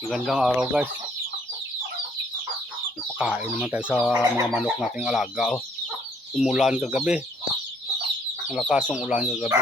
Gandang araw guys. Napakain naman tayo sa mga manok nating alaga. Oh. Umulan kagabi. Malakas ang ulan kagabi.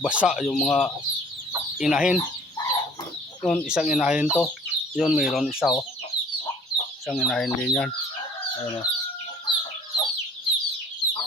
Basa yung mga inahin. Yun, isang inahin to. Yun, mayroon isa oh. Isang inahin din yan. Ayan oh.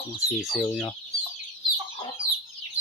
Yung sisiw niya.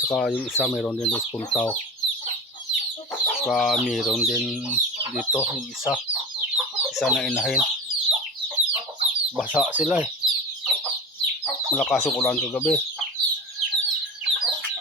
Saka yung isa mayroon din doon puntaw. Saka mayroon din dito yung isa. Isa na inahin. Basa sila eh. Malakas yung ulan kagabi.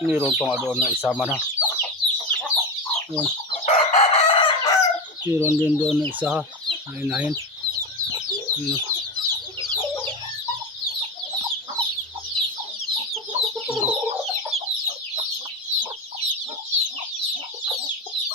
Mayroon pa nga doon na isa man ha. Yun. Mayroon din doon na isa ha. Na inahin. Yun.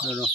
Ano?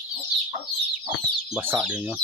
Basa din yun.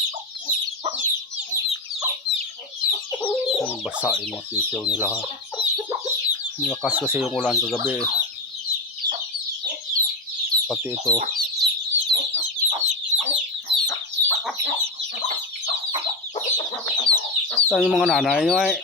Basa yung mga sisiw nila ha. Malakas kasi yung ulan kagabi eh. Pati ito. Saan yung mga nanay nyo ay?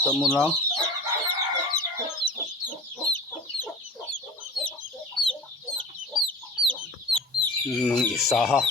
Saan mo lang? Yung isa ha.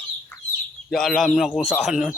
Di alam na kung saan yun.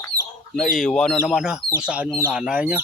Naiwan na naman ha. Kung saan yung nanay niya.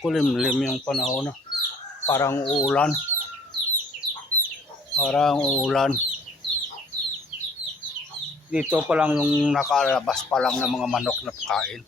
Kulimlim yung panahon na. Parang uulan. Parang uulan. Dito pa lang yung nakalabas pa lang ng mga manok na pagkain.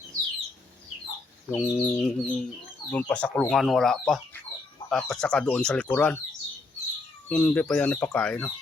Yung doon pa sa kulungan wala pa. At saka doon sa likuran. Hindi pa yan napakain. No?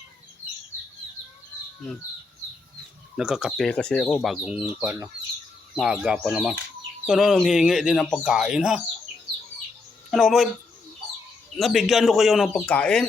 Nagkakape kasi ako bagong pano. Maaga pa naman. Pero humihingi din ng pagkain ha. Ano ba? Nabigyan ko kayo ng pagkain.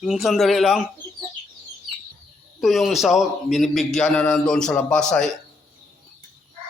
Yung sandali lang. Ito yung isa binibigyan na nandoon sa labas ay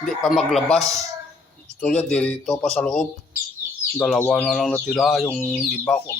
hindi pa maglabas. Ito niya dito pa sa loob. Dalawa na lang natira. Yung iba kung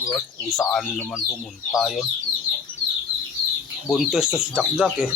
saan naman pumunta yun. Buntes to si Jack eh.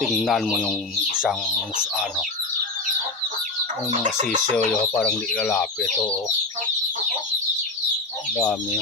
Tingnan mo yung isang ano. Yung mga sisiyo yun, parang di lalapit. Oh. Dami.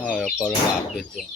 Ay, parang lapit yun.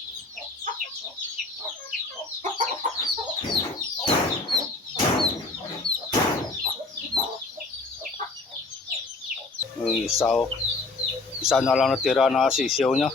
Isa na lang natira na sisiyo niya.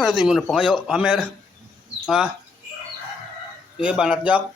Ano di mo na pangayo, Hamer? Ha? Sige, banat Jack.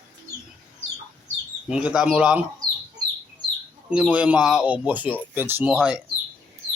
Yung kita mo lang. Hindi mo yung maubos yung peds mo, hay.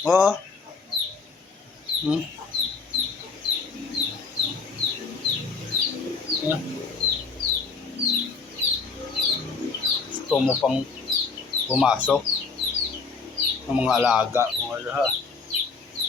Oh. Gusto mo pang pumasok ng mga alaga.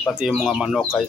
Pati yung mga manok ay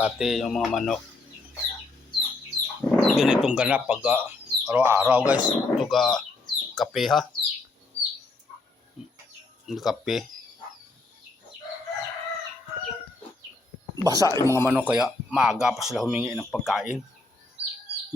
pati yung mga manok. Ganitong ganap pag araw-araw guys. Ito kape ha. Kape. Basa yung mga manok kaya maaga pa sila humingi ng pagkain.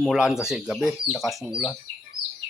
Umulan kasi gabi. Lakas ng ulan.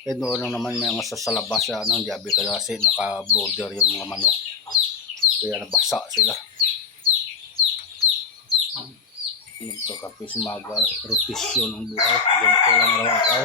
Eh doon lang naman may mga sa labas ng gabi kasi naka-brooder yung mga manok. Kaya nabasa sila. Nagkakape sumaga, rotasyon ng buhay. Ganito lang araw-araw.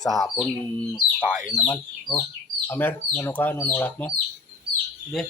Sa hapon, kain naman. Oh, Amer, ano ka? Ano nulat mo? Hindi.